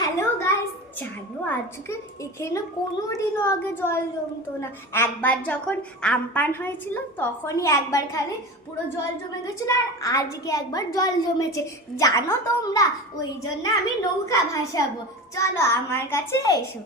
Hello guys, জানো আজকে এখানে কোনোদিনও আগে জল জমতো না। একবার যখন আমপান হয়েছিল তখনই একবার খালি পুরো জল জমে গেছিল, আর আজকে একবার জল জমেছে জানো তোমরা। ওই জন্য আমি নৌকা ভাসাবো, চলো আমার কাছে এসো।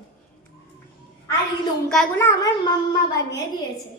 আর এই নৌকাগুলো আমার মাম্মা বানিয়ে দিয়েছে,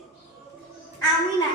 আমি না।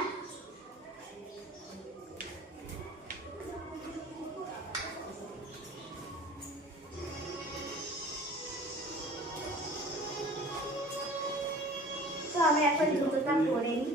তো আমি এখন জুতোটা পরে নিই।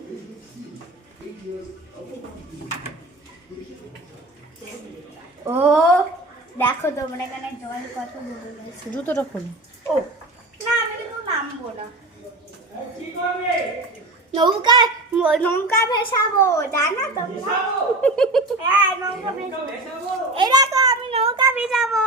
ও দেখো তোমরা এখানে জল কত জমে গেছে। জুতোটা খোলো। ও না, আমি কিন্তু নামবো না। নৌকা নৌকা ভেসাবো, জানো তোমরা? হ্যাঁ, নৌকা ভেসাবো। এই দেখো আমি নৌকা ভেসাবো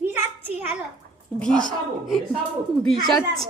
ভিজাচ্ছি। হ্যালো, ভিজাচ্ছি।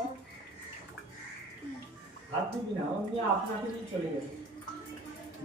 হাত দিবি না, অমনি আপনাকে নিয়ে চলে যাবে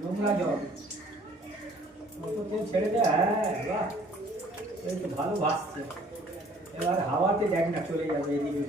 নোংরা জল। ছেড়ে দে। হ্যাঁ বাহ, এই তো ভালো ভাসছে। এবার হাওয়াতে দেখ না, চলে যাবে এদিকে।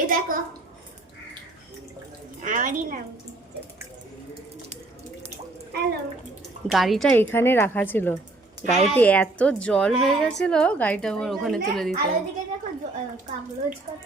এই দেখো আমারই নাম। হ্যালো, গাড়িটা এখানে রাখা ছিল, গাড়িতে এত জল হয়ে গেছিল গাড়িটা আবার ওখানে তুলে দিতে আর হবে। ওদিকে দেখো কাগজ কত,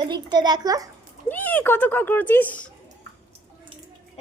ওদিকটা দেখো কত ককরোচিস।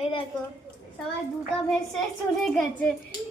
এই দেখো সবাই দুটো ভেসে চলে গেছে।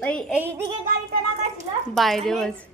ওই এইদিকে গাড়িটা রাখা ছিল, বাইরেও আছে।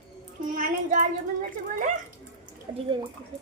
মানে জল জমে গেছে বলে ওদিকে রেখেছে।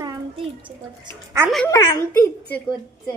নামতে ইচ্ছে করছে, আমার নামতে ইচ্ছে করছে।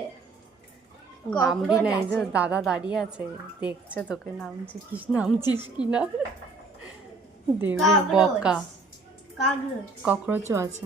নামবি না, এই যে আছে। দাদা দাঁড়িয়ে আছে দেখছে তোকে নামছিস কিনা। দেবে বকা। কাগজ ককরোচও আছে,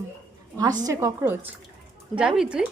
ভাসছে ককরোচ। যাবি তুই?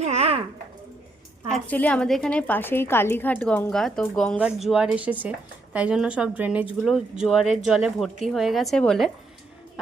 হ্যাঁ, অ্যাকচুয়ালি আমাদের এখানে পাশেই কালীঘাট গঙ্গা, তো গঙ্গার জোয়ার এসেছে, তাই জন্য সব ড্রেনেজগুলো জোয়ারের জলে ভর্তি হয়ে গেছে বলে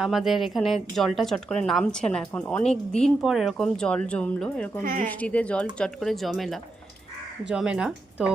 আমাদের এখানে জলটা চট করে নামছে না। এখন অনেক দিন পর এরকম জল জমলো, এরকম বৃষ্টিতে জল চট করে জমে না। তো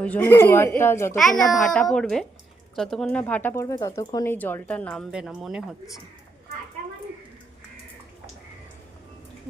ওই জন্য জোয়ারটা যতক্ষণ না ভাটা পড়বে ততক্ষণ এই জলটা নামবে না মনে হচ্ছে।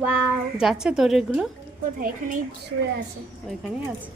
ওয়াও, যাচ্ছে তোর এগুলো কোথায়? এখানেই শুয়ে আছে। ওইখানেই আছে।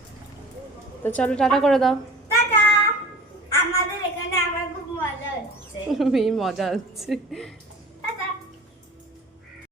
তো চলো টাটা করে দাও। টাটা। আমাদের এখানে আমার খুব মজা হচ্ছে। মজা হচ্ছে।